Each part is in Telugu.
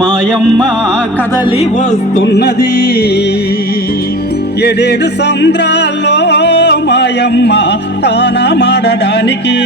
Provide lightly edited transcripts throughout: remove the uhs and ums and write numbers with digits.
మాయమ్మ కదలి వస్తున్నది. ఏడేడు సంద్రాల్లో మాయమ్మ తానమాడడానికి,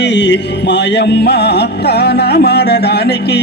మాయమ్మ తానమాడడానికి.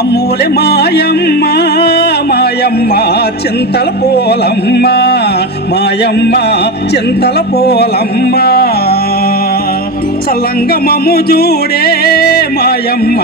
అమ్మోలే మాయమ్మ మాయమ్మ చింతల పోలమ్మ, మాయమ్మ చింతల పోలమ్మ. సల్లంగమము చూడే మాయమ్మ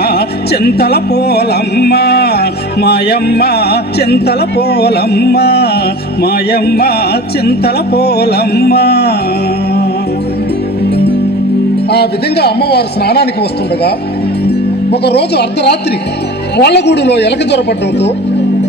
చింతల పోలమ్మ, మాయమ్మ చింతల పోలమ్మ, మాయమ్మ చింతల పోలమ్మ. ఆ విధంగా అమ్మవారు స్నానానికి వస్తుండగా ఒకరోజు అర్ధరాత్రి కోళ్లగూడులో ఎలక జ్వరపడడంతో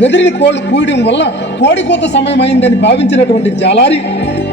బెదిరిన కోళ్లు కూయడం వల్ల కోడికోత సమయం అయిందని భావించినటువంటి జాలారి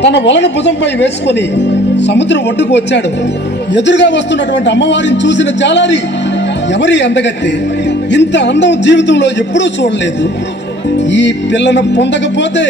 తన వలను భుజంపై వేసుకొని సముద్రం ఒడ్డుకు వచ్చాడు. ఎదురుగా వస్తున్నటువంటి అమ్మవారిని చూసిన జాలారి, ఎవరి అందగత్తి, ఇంత అందం జీవితంలో ఎప్పుడూ చూడలేదు, ఈ పిల్లను పొందకపోతే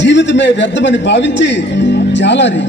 జీవితమే వ్యర్థమని భావించి జాలారి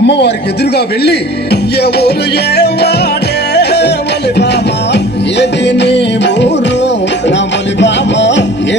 అమ్మవారికి ఎదురుగా వెళ్ళి, ఎవరు ఏవాడే ఒలిబామ, ఏది నీ ఊరు నా ఒలిబామ,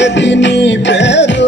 ఏది నీ పేరు?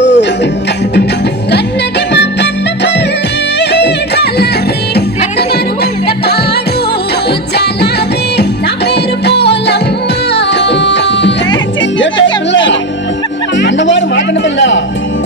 అన్నవారు మాటన పిల్ల,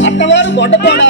అత్తవారు గొడ్డపాడా.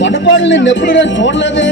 గొడ్డపాడు నిన్ను ఎప్పుడు నేను చూడలేదే,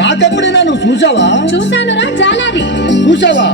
నాకెప్పుడైనా నువ్వు చూసావా? చూసానురా జాలారి. చూసావా?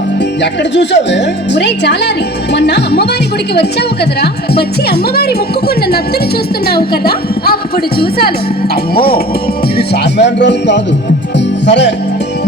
ఎక్కడ చూసావే? ఒరే జాలారి, మొన్న అమ్మవారి గుడికి వచ్చావు కదరా, వచ్చి అమ్మవారి ముక్కుకున్న నత్తులు చూస్తున్నావు కదా, అప్పుడు చూశాను. అమ్మో, ఇది సామాన్యురాలు కాదు. సరే,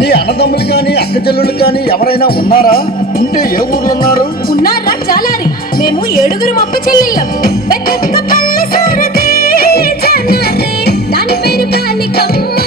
నీ అన్నదమ్ములు కానీ అక్క చెల్లెళ్ళు కానీ ఎవరైనా ఉన్నారా? ఉంటే ఏ ఊర్లో ఉన్నారు? ఉన్నారా జాలారి, మేము 7 అప్ప చెల్లెళ్ళం. దాని పేరు కాలికమ్మ,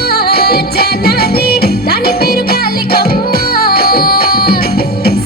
జనాలి దాని పేరు కాలికమ్మ.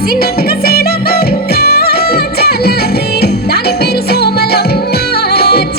సినక్క సీనకొక్క జలాలి దాని పేరు సోమలమ్మ,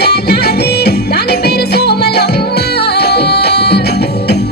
జలాలి దాని పేరు సోమలమ్మ.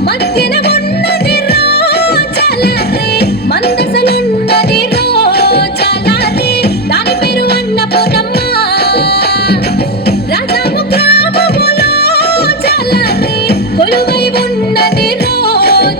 మధ్యన ఉన్నది రో జలాలి, మందసలున్నది రో జలాలి దాని పేరు అన్నపూర్ణమ్మ. రాజాము గ్రామములో జలాలి కొలువై ఉన్నది రో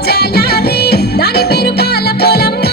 జలాలి దాని పేరు కాలపోలమ్మ.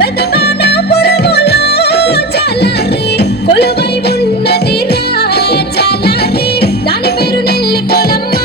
పెదబాదాపురములో జలాలి కొలువై ఉన్నది రా జలాలి దాని పేరు నెల్లిపోలమ్మ.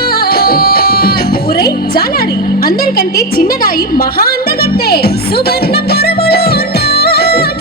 ఒరే జాలారి, అందరికంటే చిన్నదాయి మహా అందగత్తే. సువర్ణపురములో నా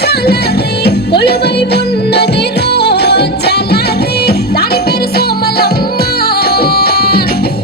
జలాలి కొలువై ఉన్నది రో జలాలి దాని పేరు సోమలమ్మ.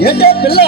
ఏంటే పిల్ల,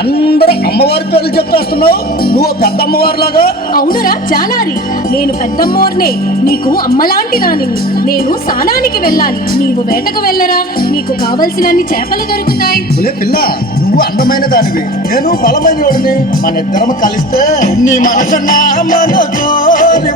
అందరూ అమ్మవారి పేర్లు చెప్పేస్తున్నావు, నువ్వు పెద్ద అమ్మవారిలాగా. అవునురా జాలారి, నేను పెద్దమ్మోర్నే, నీకు అమ్మలాంటి దానిని. నేను స్నానానికి వెళ్ళాలి, నీవు వేటకు వెళ్ళరా, నీకు కావలసినన్ని చేపలు దొరుకుతాయి. ఒలే పిల్ల, నువ్వు అందమైన దానివి, నేను బలమైన వాడిని. మన ఇద్దరం కలిస్తే నీ మనసు నా మనసు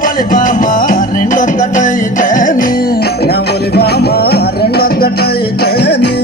ఒలిబామ రెండొక్కటైతేని, నా ఒలిబామ రెండొక్కటైతేని.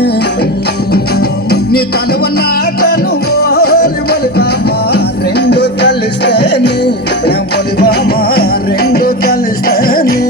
నీ తనువు నా తనువు ఒలిబామ రెండు కలిస్తేని, నా ఒలిబామ రెండు కలిస్తేని.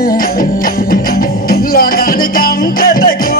లోకానికి అంతటకు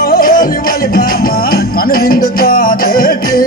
ఒలిబామ కనువిందు కాదేటి,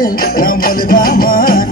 నా ఒలిబామ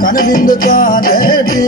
కనువిందు కాదేటి.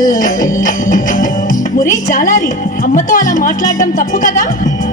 ఒరే జాలారి, అమ్మతో అలా మాట్లాడడం తప్పు కదా.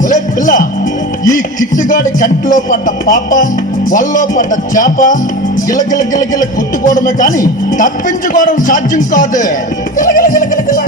ఒలే పిల్ల, ఈ కిట్టుగాడి కంటిలో పడ్డ పాప, వల్లో పడ్డ చేప గిలగిల గిలగిల కొట్టుకోవడమే కానీ తప్పించుకోవడం సాధ్యం కాదు. గిలగిల గిలగిల గిల,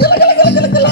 గిలగిల గిలగిల గిల.